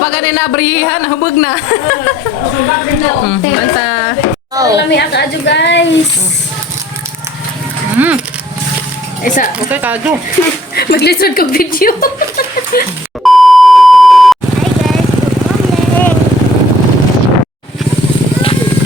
Kapag ganun na brihan, hubog na. Banta. Lami aka ajo guys. Isa. Okay, kado. Maglisod ko video.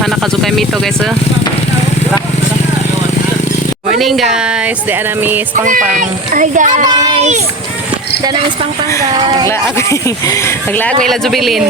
Anak ka kay Mito guys. Morning guys. Di anami Pangpang. Hi guys. Dana is pangpang guys. Naglaag may jubilin.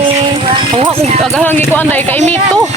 Oh, agahan gi ko anday kay Mito.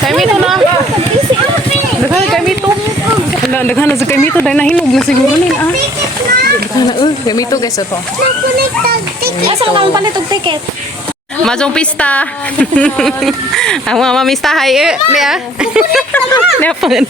Kay Mito na. Daghan kay Mito. Daghan na sa kay Mito dahil nahinog na siguro nin ah. Daghan na kay Mito guys ito. Asa lang ang palit og ticket? Majong pista. Ang mga mamistahay niya. Nepon.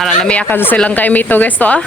Ara lami aka silang kay Mito guys to ah.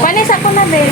Panis ako na be.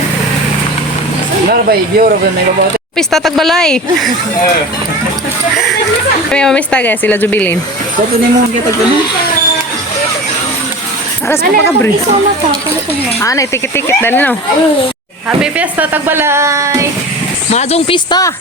Pista tagbalay. May mamista guys sila jubilin. Foto ni mo kita gani. Aras pa kabri. Isama ka kuno ko. Ana tikit-tikit dan no. Happy pista tagbalay. Majong pista.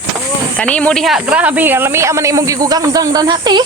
Kanimo diha grabe lami man imong giguganggang dan hati.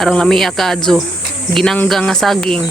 Arang lami ka adjo. Ginanggang nga saging.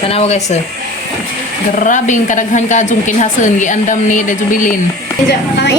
Tanawa guys. Grabing kadaghan ka jung kinhason giandam ni da jubilin.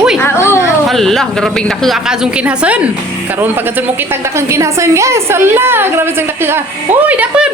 Uy. Hala, grabing dako ka jung kinhason. Karon pagkadto mo kitag dakang kinhason guys. Hala, grabe jung dako. Uy, dapon.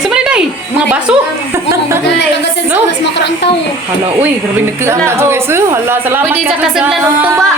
Sumali day. Mga baso. No, mas makarang tao. Hala, uy, grabing dako ka jung guys. Hala, salamat Pwede ka kasablan og tuba.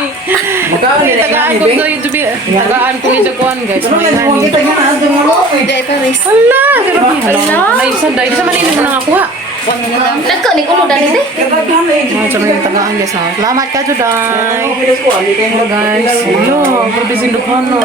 Tagaan ko sa jubilin. Tagaan ko ni jakuan guys. Dai Paris. Hala, grabe. Hala. Ay, sanday sa manini mo nang akuha. Nagko ni kuno dali de. Macam yung tagaan guys ha. Salamat ka Juday. Hello guys. Hello. Berbising dukhan no.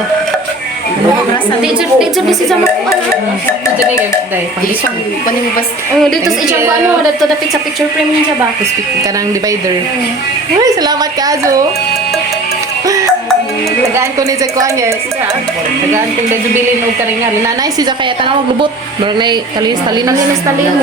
Dito di sa mga Jadi guys. Day. Pang-isang. Kunin mo bas. Dito sa isang ano, dito dapit sa picture frame niya ba? Kanang divider. Uy, salamat ka Jo. Tagaan ko ni Jacoan guys. Tagaan ko ni Jubilin o karingan. Nanay si Jakaya tanawag lubot. Murag nay kalis talin.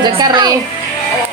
Jakare.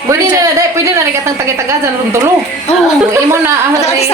Pwede na day, pwede na katang tagay-tagajan ng tulo. Oh, imo na ahari.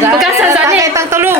Bukasan sa ni. Tagay tulo.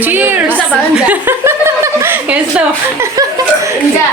Cheers. Sa ba anja? Yes to. Anja.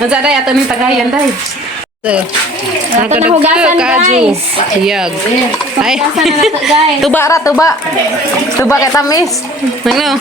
Nandiyan day ato ni tagayan day. Ito na hugasan guys. Iyag. Ay. Hugasan na nato guys. Tuba ra tuba. Tuba kay tamis. Ano?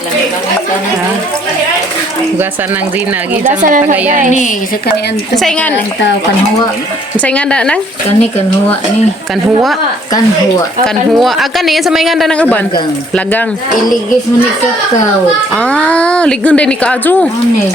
Hugasan ng Zina lagi jang Hugasan na nato tagayan. guys. Ni isa kani Saingan. tao kanhuwa. Saingan da nang Kani kanhuwa ni. kanhuwa. Kanhuwa. Kanhuwa. Agan ni sa may nganda ng uban. Lagang. Iligis mo ni kakao. Ah, ligon din ni Kaajo. Ani.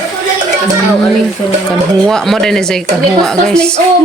Kanhuwa mo din say kanhuwa guys. Oh,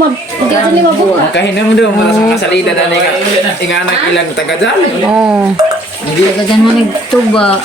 dito ni mabuha. Kahinom do mo sa salida na nga anak ilang taga-dal. Oh. Kagagan mo ni tuba.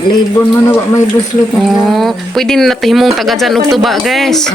Libon mo na may buslot mo. Oh, pwede na natihimong taga dyan og tuba guys.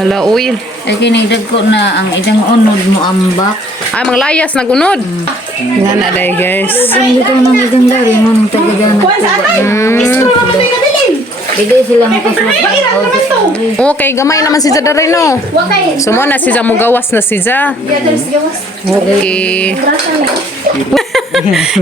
Hala uy. Ay kinigdag ko na ang idang unod mo ambak. Ay mga layas nagunod. Nga na day guys. Ang dito nang idang dari mo nang tagadan na tuba. Bigay sila ng kasulot. Okay, gamay naman si Jada rin no. Wakay. Sumo na si Ja mugawas na si Ja. Gados gawas. Okay. Grasa ni.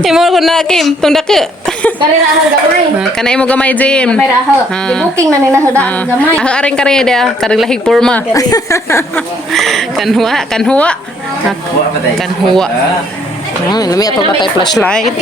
Imo ko na Kim, tung dake. Kare na ang gamay. Kanay mo gamay Jim. May raho. Di booking na ni nahudaan gamay. Ah, aring kare dia, karing lahig porma. Kanhuwa, kanhuwa. Kanhuwa. Lami ato ba tayo flashlight?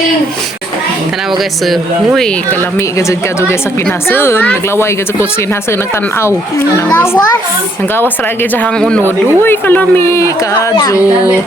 Tanawa guys, uy, kalami gajud ka guys sa kinhason. Naglaway gajud ko sa kinhason nagtan-aw. Gawas. Ang gawas ra gyud hang unod. Uy, kalami kaadyo.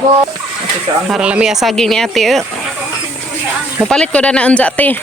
Para lami asaging ni ate. Mapalit ko na anja te.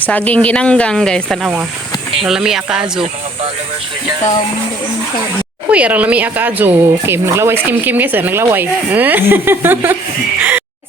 Saging ginanggang guys, tanawa. Lami akaadyo. Uy, arang lami akaadyo. Kim, naglaway skim guys, naglaway.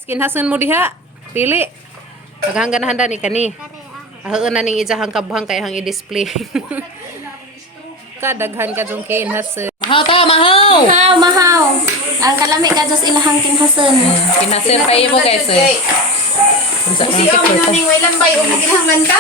Kinhason mo diha. Pili. Paghanggan handa ni kani. Ahaan na ning ijahang kabhang kay hang i-display. Kadaghan ka jung kinhason. Mahaw ta, mahaw. Mahaw. Ang kalami ka just ilahang kinhason. Kinhason kay mo guys. Si Omi na ning way lambay o gihangan ka.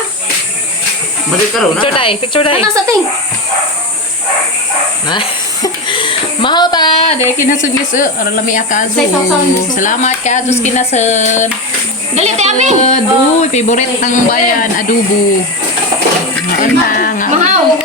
Balik ka ro na. Picture day. Ano sa ting? Mahal ta, dahil kinasod guys. Aral lami akazo. Salamat ka, Diyos kinasod. Galit eh, Ami. Uy, favorite ng bayan, adobo. Ngayon ta, nga. Mahaw. Oo,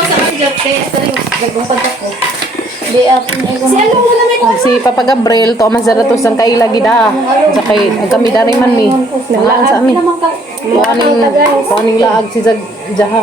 sa radyo. Kaya sa nagbumpad ako. Di ako na ikaw. Si ano mo naman? Si Papa Gabriel, to masaratos ang kailagi da. Sa kay, kami dari man mi. Mga sa amin. Kuaning laag si Jaha.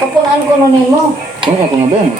Kapulaan ko nun mo.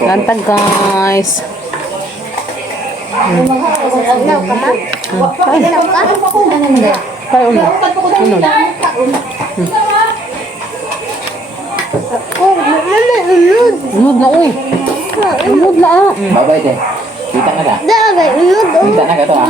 Lantag guys. Kaya uno. Unod na uy. Unod na ah. Babay deh. Kita na ka? Kita na ka to ah.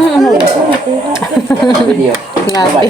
Video. Ngapi.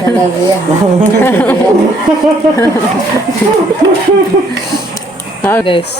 Ah guys.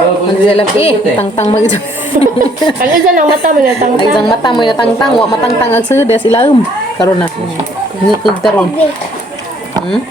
Magdalap tang-tang mag Ano dyan ang mata mo na tang Ay, isang mata mo na tang-tang, wa matang-tang ang sudes ilaum. Karon na. Ngikog taron. Ano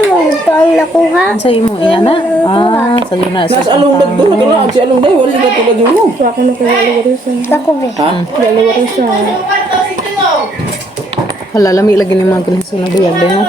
mo ito ang nakuha? Sa imo iyana. Ah, sa yun na. Nas along dagdo na kala si along day wala na tulad yung. Ako na kaya luwarusan. Ako ba? Ha? Kaya luwarusan. Hala, lami lagi ni mga kinahanglan na buyag din no.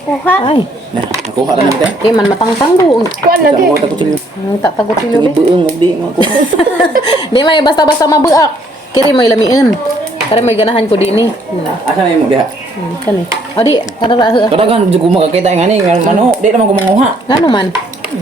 Kuha? Ay, Nah, nakuha na natin. kay man matang-tang do. Kuha lagi. Sa mo takot sila. Tagot nilo be. Ibuong og di makuha. Di may basta-basta mabuak. Kiri may lamiin. Kare may ganahan ko dinhi. Asa may mo diha? Kani. Adi, kada ra. Kadagan jud ko makakita ngani ano, di naman ko manguha. Ngano man?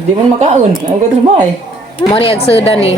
Di man makaon. Ako terus bay. Mo ni agsuda ni.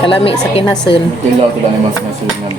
Kalami sa kinhason. Tinggal tu mas masul ngam.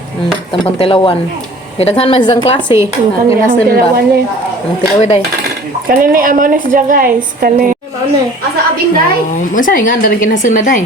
Tampang tilawan. Daghan man sang klase. Kinhason ba? Tilawi day. Kanina amaw na siya guys. Kanina amaw na. Asa abing day? Unsa nga dari kinhason na day?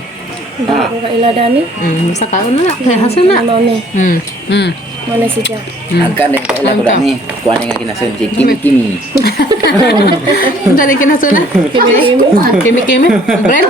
Ah, Ang kailadani. Sa kaon na. Kinhason na. Amaw na. Mm. Amaw na siya. angkan deh kailan ko dani. Kuan nga kinasun si Kimi. Dari kinhason na. Kimi. Brel.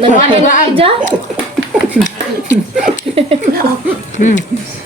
Nagwala na siya.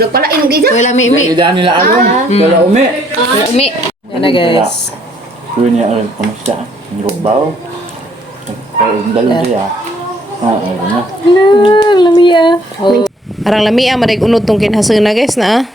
Pala inog siya. Wala mi. Tidak nila alon. Kalau umi. Umi. Ano guys? Kuya niya alon kamusta? Nirugbaw. Kalau dalam dia. Ah, ano. Lamia. Arang lamia marig unod tong kinhason na guys na.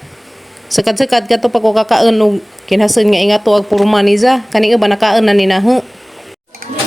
Sekad-sekad ka to pa ko kakaon og kinhason nga ingat to ag puro maniza. Kani ba nakaon na ni na he.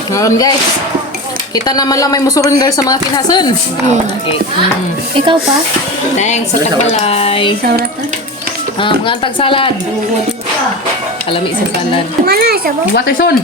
Ngayon guys. Kita naman lang may musurrender sa mga kinhason. Okay. Ikaw pa? Thanks sa tagbalay. Mga antag salad. Kalami sa salad. Mana sabaw? Buat son.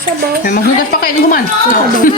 Sabaw. May maghugas pa kayo guman. Mambing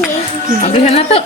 eh. Abrihan na to.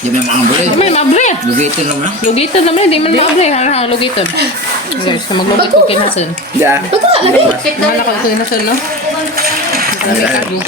Di man maambre. May mabre. Lugitin lang na. Lugiton naman, di man mabre. Harang lugiton. Guys, na maglugit ko kinhason. Ya. Mahal ako kinhason, no? May kadu.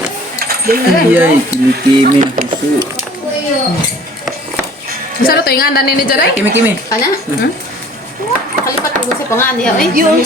Iya, kimi pusu. Saan na to? Yung andan ni Jaray? Kimi. Kana? Kalipat ko sa pangani. Ay, Yung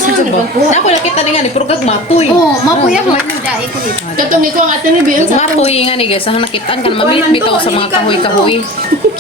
Ako nakita ni nga ni, puro gagmatoy. oh, mapuya mo ni dai ko dito. Katong iko ang atin ni Bill. Gagmatoy nga ni guys. Ang nakitaan ka na mamilit bitaw sa mga kahoy-kahoy.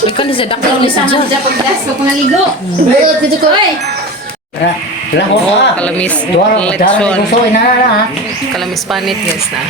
Ikaw ni sa daklo ni sa Sama dyan. sa pagdas ko pangaligo. Buot dito ko ay. Kalamis lechon. Kalamis panit guys na.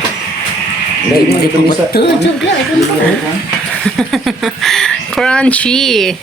Crunchy.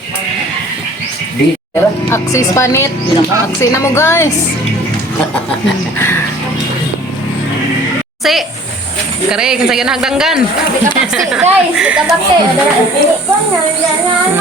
Aksi panit. Aksi na mo guys. Aksi. Kare, kinsa yan hagdanggan. Guys, kita bakte.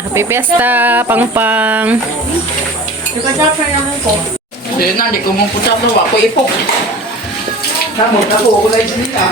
Happy Fiesta, pang-pang. Hindi na, di ko mong putak na ako ipok. Kamu, ako lang nila.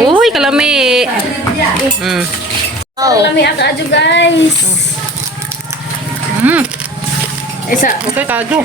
Uy, kalami. Lami aka ajo guys. Isa. Okay, kado.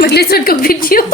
Maglisod ko video.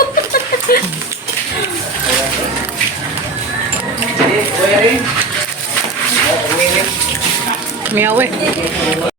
Miyawe.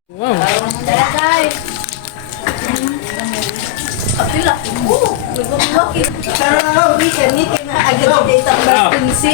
Wow.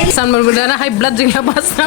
Saan mo na high blood yung labas na.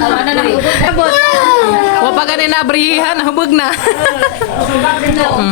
Ano na abot. Wa pa ganin na abrihan, hubog na.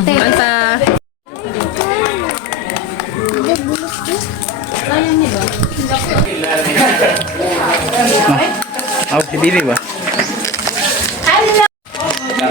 Banta. Ayun ni ba? Oh, si Bibi ba?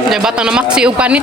Dia batang na maksi og panit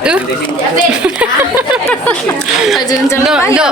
Ajun jalo. Do.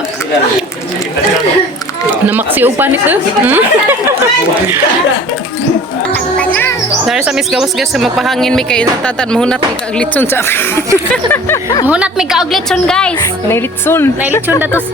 Na maksi og panit Dari sa mis gawas gas magpahangin mi kay natatan mahunat mi kag litson sa. Hunat mi kaoglitson guys. Litson. Nailitson datos.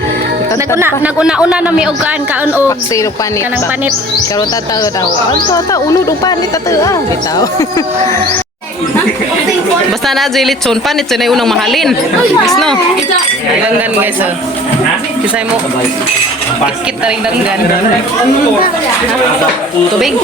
Naguna-una na mi og kaon og Maksi og panit. kanang ba? panit. Karon tata daw. Ata unod og panit tata bitaw. Basta na jay litson panit sa unang mahalin. Guys no. Danggan guys. Kisay mo. Kit taring danggan. Tubig.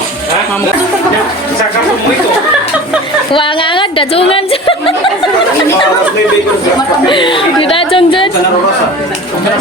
Wa nga nga dajungan. Di dajong jud.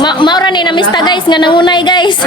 Maura ni namista guys nga nangunay guys.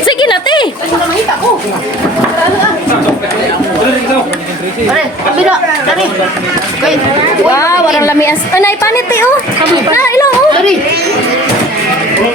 Sige na te. Wow, warang lamias. Anay panit te oh. Na ilaw oh.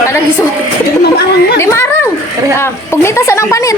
Ada gisu. Di marang. Pugnita sa nang panit.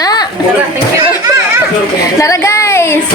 Na. Nara guys.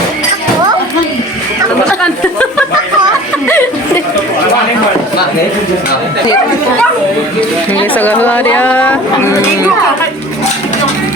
Ini sagahula dia.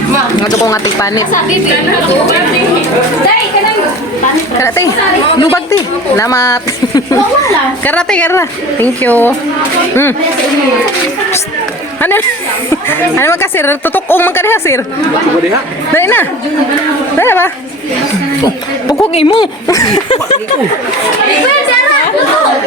Ngato ko ngating panit. Karate. Lubag ti. Salamat. Karate karra. Thank you. Ano? Ano magkasir? Tutukong magkadihasir. Dali na. Dali ba? Pukog imo.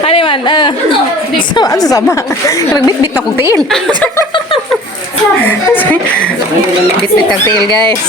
Ano man? Ano sama? Nagbit-bit na kong tiil. Bit-bit ang tiil guys.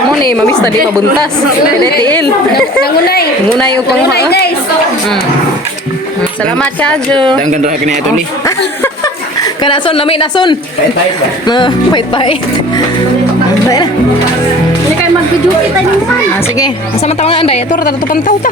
Muna mamista di pabuntas. Dili tiil. Nangunay. Ngunay yung pang Nangunay guys. Salamat ka, Jo. Danggan ra kini ato ni. Kanason, lami nason. Pahit ba? Pahit-pahit. Dali na. Hindi kayo mag-video kita niyo man. Sige. Asa man tawang anday? Ito, rata pang tao ta.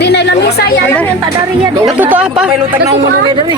Di na lang isa yan yung tadariya. Natuto apa? Lutang na umuno dari.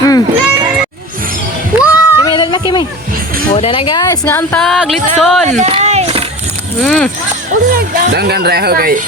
Kimi, lagna kimi. Udah na guys, nga antag, litson. Danggan ra ho kay.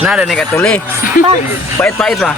Nada ni katuli. Pahit ba?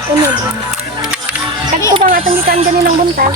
Kami ko bang atong gikan ganin ng buntag.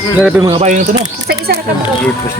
Nara pa mga bayan to no. Isa ra ka mo.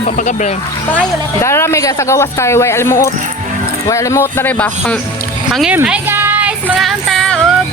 Pampagabre. Pangayo na. Dara may sa gawas kayo, way alimuot. Way alimuot na rin ba? Hangim. Hi guys, mga antaog.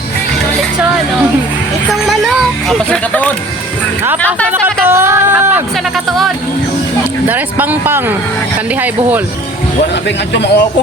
Lechon oh. Itong manok. Apa sa katon? Apak sa Apak nakatuon. sa nakatuon. Dares pangpang. Kandihay buhol. Wala bang adto mao ako.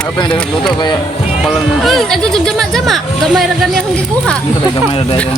Apa yang dah luto kaya palang Nagjujug jama-jama. Gamay ra gani akong gikuha. gamay ra dahil.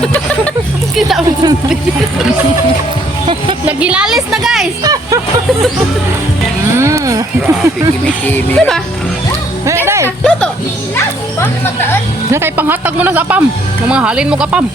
Kita mo. Nagilalis na guys. Kimi-kimi. Diba? Eh, day. Luto. Magdaan. Na kay panghatag mo na sa apam. Ng mga halin mo kapam.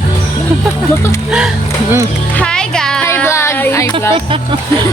Hi guys. Hi vlog. Ay, vlog.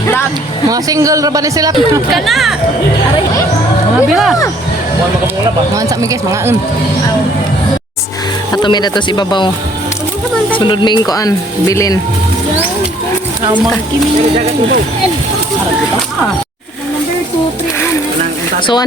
Vlog. Mga single ra ba ni sila? Kana. Aray. Mga bira. Mga sa mi guys, mga un. Ato mi datos ibabaw. Sunod mi koan, bilin. So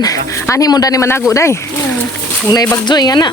ani mo dani manago day. Ug nay bagjoy nga na.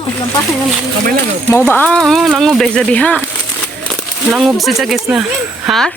Mau ba langob day sa diha. Langob si guys na. Ha?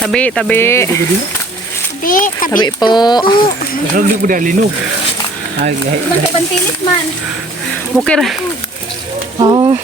Tabi. Tabi po. Hindi ko dali no. Ay, Magkapantilis man. Bukir. Oh.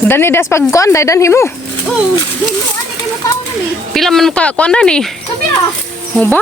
Dani das pag kuan day danhi mo. Oh, dino ani kay mo kaon ni. Pila man mo ka kuan dani? Kabira. Mo ba?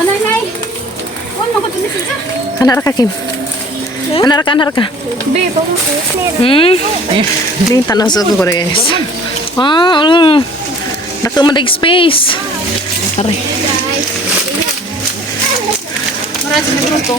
Anay nay. Kuan mo ko dinhi siya. Anak ka Kim. Anak ka. Be, pa mo ko. Din tanong sa ko guys. Dako man dig space. Aray. Mara sa grupo.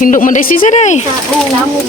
Hinduk man day sisa day. Langob.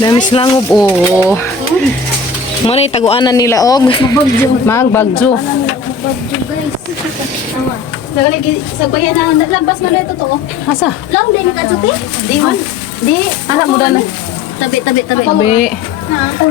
Dami silangob. Mo ni taguanan nila og magbagjo. Bagyo guys. Nagalagi sa bayan na naglabas man na ito to. Asa? Lang din ka tuti. Di man. Di. Anak mo dan. Tabi. Be.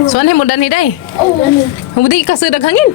So ano mo dan ni day? Oh. Hindi ka sa daghangin.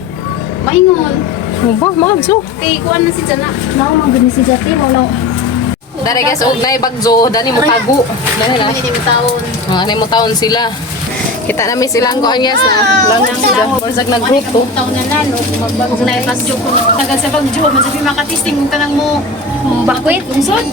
Maingon. Ba, ma'am, so. Kay kuan na si Jana. Nao man gani si Jati mo na. Dari guys, og nay bagjo, dani mo tago. Dani na. Hindi mo taon. Ano mo taon sila. Kita namin silang ko anyas na. Lang sila. Barsag na group to. Taon na na no. Magbagong na ipasjo ko. Tagal sa bagjo, masabi makatesting mo kanang mo. Bakwit, lungsod.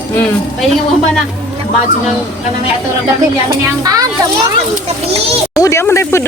Pwede nga mo ba na. Badyo na kanang may aturang pamilya ni ang Oh, di aman day pud.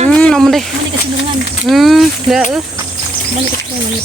Naman day. Mali kasi lungan. Da.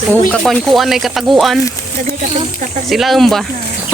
Oh, kakuan-kuan ay kataguan. Dagay ka Sila ba?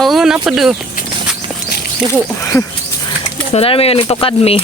Oo, napod. Uhu. So, dahil may nito kadmi.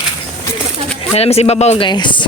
Yan namin sa ibabaw, guys.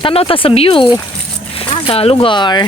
Tanaw ta sa view. Sa lugar.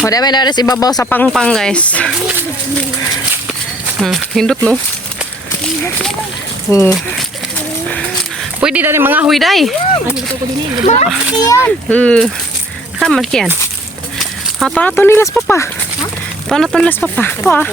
O, dahil may dahil sa ibabaw sa pangpang, guys. Hindot, no? Pwede dahil mga huiday. Kaman kian. Ito na ito nilas papa. Ito na ito nilas papa. Ito ah.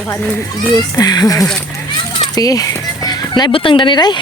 Sige. Naibutang dani day.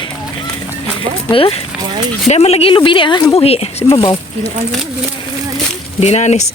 Dia malagi lubi dia ha. Buhi. Si babaw. Dinanis.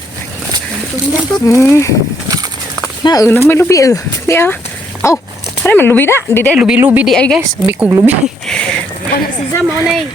Na may lubi Dia. Oh. Ano man lubi na? Di day lubi-lubi di ay guys. Bikog lubi. Ano si Zam o nay?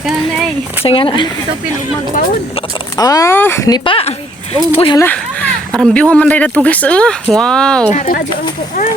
Kanang nay. Sa nga na. Ito pinug magpaon. Ah, nipa. Uy, hala. Arang view man day dato guys. Wow. Radyo ang kuan.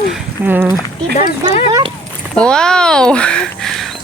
Wow.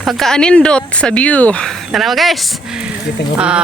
Pagkaanindot sa view. Tanawa guys.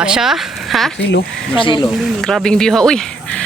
Siya. Ha? Silo. Grabing view ha. Uy.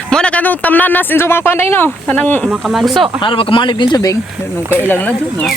Mo na kanong tamnanas inso mga kuan day no. Kanang gusto. Para makamalig din sa beng. Nung kailang na dun, ha?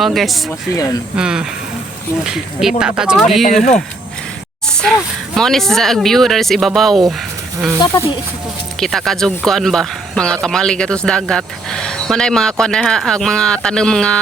Oo guys. Wasiyan. Kita ka sa view. Mo ni sa view dari sa ibabaw. Dapat Kita ka jug kuan ba mga kamalig atos dagat. Manay mga kuan na ang mga tanang mga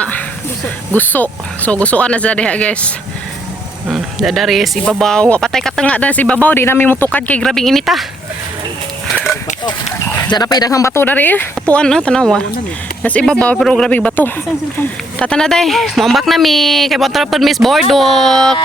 guso. So gusoan na sa diha guys. Dadari sa ibabaw. Wa patay katanga na sa ibabaw di namin mutukad kay grabing inita. Dara pa idang bato dari. Tuan tanawa. Nas ibabaw pero grabing bato. Tatana day. Moambak nami kay patrapod Miss Boardwalk.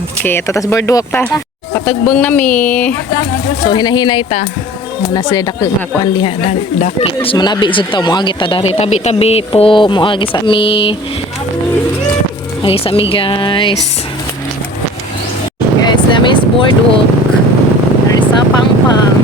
Okay, tatas boardwalk ta. Patagbong nami. So hinahinay ta. Muna sila daki mga kuan diha daki. So manabi jud ta mo agi ta dari. Tabi-tabi po mo agi sa mi. Agi sa mi guys. Guys, nami is boardwalk. Dari sa pangpang.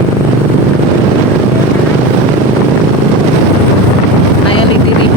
Ay ali diri.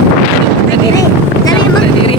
Diri. Diri.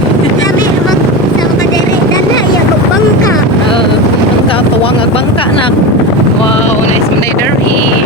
Tuwang ang bangka na. Wow, nice man day dari.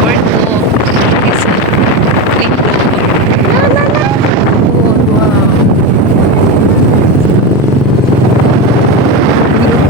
Boardwalk. Nice. Lindo.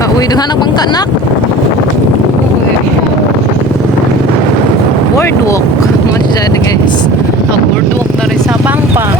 Wow. Uy, duha bangka nak. Boardwalk. Mas jadi guys. Ang boardwalk dari sa pangpang.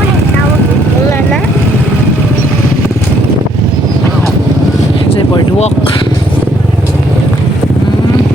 Sa boardwalk.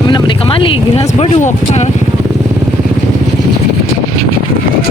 Muna ba di kamalig? Nas boardwalk.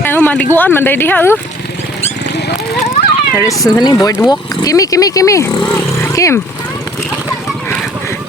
Ay, maliguan man day diha There is ni boardwalk. Kimi. Kim.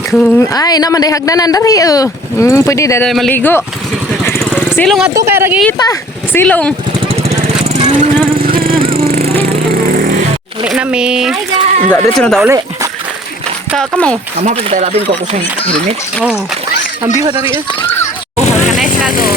Kung ay naman day hagdanan dari pwede dada maligo. Silong ato kay ragita. Silong. Uli nami. Enggak, dia cuma tak boleh. Kamu? Kamu apa kita labing kok kusing limit? Oh. Ambil dari kanais ka to.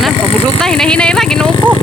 Na, pabulog na, hinahinay ra, ginuupo.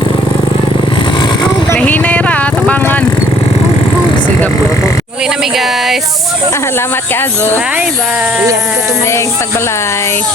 Hinahinay ra, tabangan. Sige po. Muli nami guys. Salamat ka Azo. Bye. Thanks, tagbalay.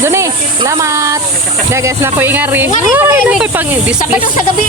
Duni, salamat. Kaya guys, nakoy ingari. Nakoy pang display. sa gabi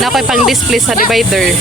Nakoy pang display sa divider.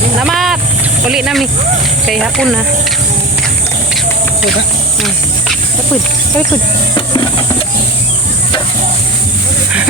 Salamat. Uli nami. Kay hapon na. Kapud.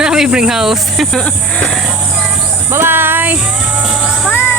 Nami bring house. Bye-bye. Bye.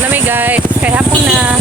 Nami guys. Kay hapon na.